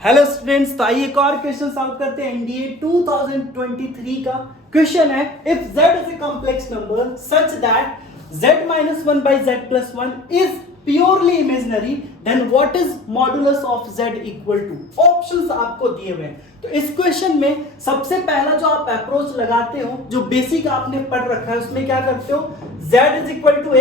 Hello students, तो आइए एक और क्वेश्चन सॉल्व करते हैं। एनडीए 2023 का क्वेश्चन है, if z is a complex number such that z minus 1 by z plus 1 is purely imaginary, then what is modulus of z equal to? Options आपको दिए हुए हैं। तो इस क्वेश्चन में सबसे पहला जो आप अप्रोच लगाते हो, जो बेसिक आपने पढ़ रखा है, उसमें क्या करते हो, z is equal to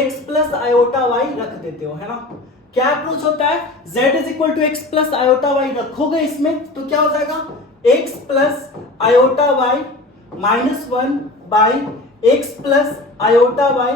x plus iota y रख देते हो, है ना। क्या अप्रोच होता है, z is equal to x plus iota y रखोगे इसमें तो क्या हो जाएगा, x plus iota y minus 1 by x plus iota y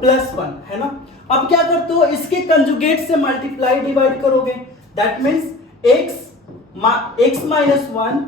plus 1, है ना। अब क्या करते हो, इसके कंजुगेट से मल्टीप्लाई डिवाइड करोगे, that means x minus 1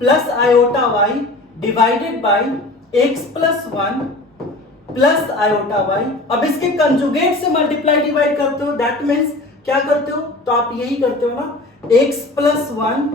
plus iota y divided by x plus 1 plus iota y. अब इसके कंजुगेट से मल्टीप्लाई डिवाइड करते हो, दैट मीन्स क्या करते हो, तो आप यही करते हो ना, x plus 1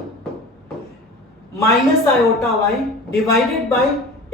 minus iota y divided by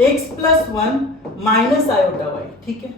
x plus 1 minus iota y. ठीक है,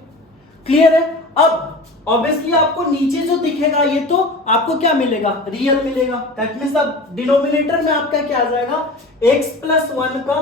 क्लियर है। अब ऑब्वियसली आपको नीचे जो दिखेगा ये तो आपको क्या मिलेगा, रियल मिलेगा, दैट मीन्स अब डिनोमिनेटर में आपका क्या आ जाएगा, x प्लस 1 का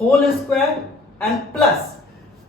whole square and plus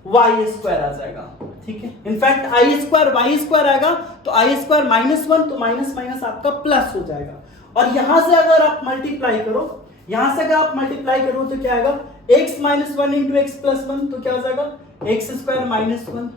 Y square आ जाएगा। ठीक है, in fact I square Y square आएगा तो आई स्क्वायर माइनस 1, तो माइनस माइनस आपका प्लस हो जाएगा। और यहां से अगर आप मल्टीप्लाई करो, यहां से अगर आप मल्टीप्लाई करो तो क्या आएगा, x minus 1 into x plus 1, तो क्या हो जाएगा, एक्स स्क्वायर माइनस 1।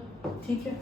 ठीक है,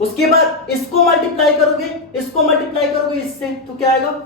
उसके बाद इसको मल्टीप्लाई करोगे, इसको मल्टीप्लाई करोगे इससे, तो क्या आएगा,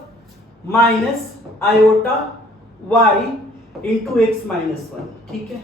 minus iota y into x minus 1। ठीक है,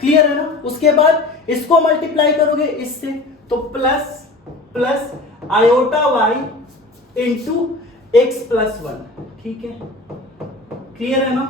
क्लियर है ना। उसके बाद इसको मल्टीप्लाई करोगे इससे, तो plus plus iota y into x plus 1। ठीक है, क्लियर है ना।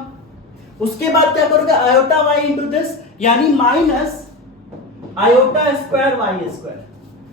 उसके बाद क्या करोगे, आयोटा वाई इंटू दिस, यानी minus iota square Y square.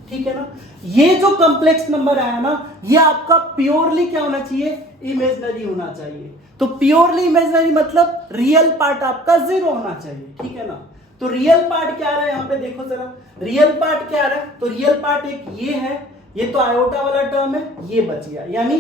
ठीक है ना। ये जो कॉम्प्लेक्स नंबर आया ना, ये आपका प्योरली क्या होना चाहिए, इमेजिनरी होना चाहिए। तो प्योरली इमेजिनरी मतलब रियल पार्ट आपका 0 होना चाहिए। ठीक है ना। तो रियल पार्ट क्या आ रहा है, यहां पे देखो जरा, रियल पार्ट क्या आ रहा है, तो रियल पार्ट एक ये है, ये तो आयोटा वाला टर्म है, ये बच गया, यानी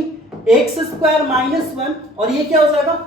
एक्स स्क्वायर माइनस 1, और ये क्या हो जाएगा,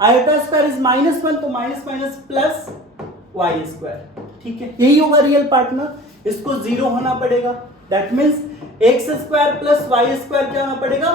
आयोटा स्क्वायर इज माइनस 1, तो minus minus plus Y square. ठीक है, यही होगा रियल पार्ट ना, इसको 0 होना पड़ेगा, that means x square plus Y square क्या होना पड़ेगा,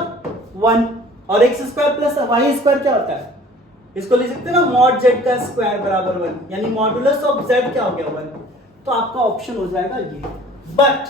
1, और x square plus Y square क्या होता है, इसको लिख सकते हैं ना, मॉड जेड का स्क्वायर बराबर 1, यानी मॉडुलस ऑफ जेड क्या हो गया, 1। तो आपका ऑप्शन हो जाएगा ये। बट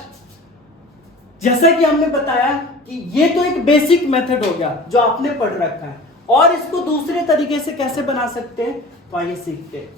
जैसा कि हमने बताया कि ये तो एक बेसिक मेथड हो गया जो आपने पढ़ रखा है, और इसको दूसरे तरीके से कैसे बना सकते हैं तो आइए सीखते हैं।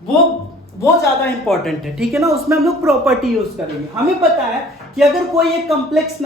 वो ज्यादा इंपॉर्टेंट है। ठीक है ना, उसमें हम लोग प्रॉपर्टी यूज करेंगे। हमें पता है कि अगर कोई एक कॉम्प्लेक्स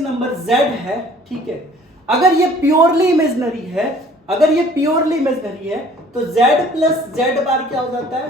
नंबर z है, ठीक है, अगर ये प्योरली इमेजिनरी है, तो z प्लस जेड बार क्या हो जाता है,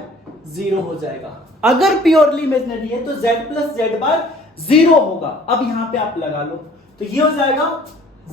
0 हो जाएगा। अगर प्योरली इमेजिनरी है तो z प्लस जेड बार 0 होगा। अब यहां पे आप लगा लो, तो ये हो जाएगा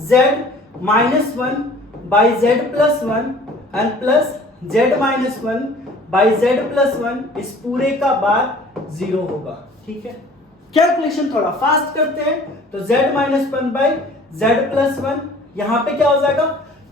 z minus 1 by Z plus 1 and plus z minus 1 by Z plus 1, इस पूरे का बार 0 होगा। ठीक है, कैलकुलेशन थोड़ा फास्ट करते हैं, तो z minus 1 by Z plus 1, यहां पे क्या हो जाएगा,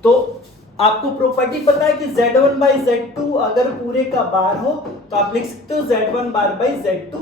तो आपको प्रॉपर्टी पता है कि z1 बाई z2 अगर पूरे का बार हो तो आप लिख सकते हो z1 बार बाई z2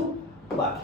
बार।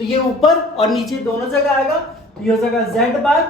तो ये ऊपर और नीचे दोनों जगह आएगा, तो ये हो जाएगा z bar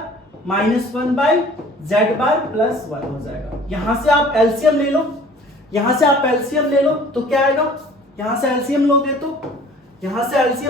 minus 1 by z bar plus 1 हो जाएगा। यहां से आप एलसीएम ले लो, तो क्या आएगा, यहां से एलसीएम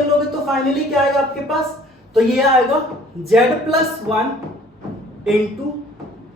लोगे तो फाइनली क्या आएगा आपके पास, तो ये आएगा z plus 1 into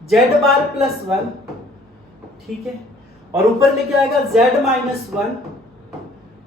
z bar plus 1। ठीक है, और ऊपर लेके आएगा z minus 1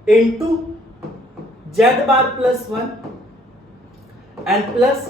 into z bar plus 1 and plus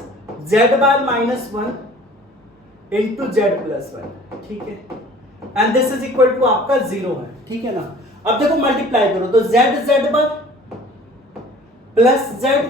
z bar minus 1 into z plus 1। ठीक है, and this is equal to आपका 0 है। ठीक है ना। अब देखो मल्टीप्लाई करो, तो z bar plus z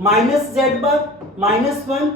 minus z bar minus 1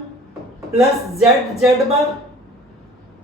plus z bar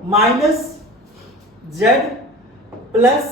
minus z plus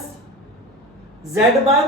z bar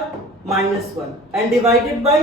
minus 1 and divided by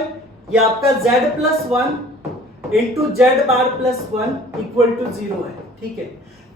ये आपका z plus 1 into z bar plus 1 equal to 0 है। ठीक है,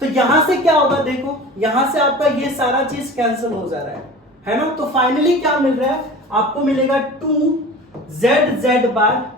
तो यहां से क्या होगा, देखो यहां से आपका ये सारा चीज कैंसिल हो जा रहा है ना। तो फाइनली क्या मिल रहा है आपको, मिलेगा 2z bar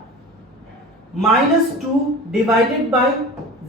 minus 2 divided by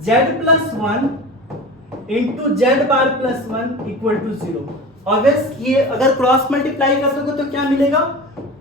z plus 1 into z bar plus 1 equal to 0। Obvious ये अगर क्रॉस मल्टीप्लाई कर दोगे तो क्या मिलेगा,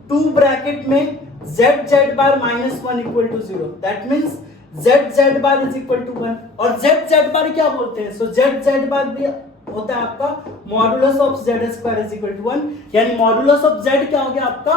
2 ब्रैकेट में z bar minus 1 equal to 0, that means z bar is equal to 1। और z बार क्या बोलते हैं, सो z बार भी होता है आपका modulus of z square is equal to 1, यानी मॉडुलस ऑफ z क्या हो गया आपका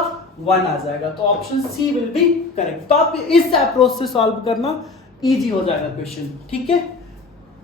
1 आ जाएगा। तो option C will be correct. तो आप इस अप्रोच से सॉल्व करना, इजी हो जाएगा क्वेश्चन, ठीक है।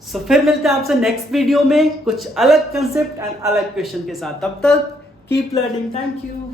सो फिर मिलते हैं आपसे नेक्स्ट वीडियो में कुछ अलग कंसेप्ट एंड अलग क्वेश्चन के साथ। तब तक कीप लर्निंग, थैंक यू।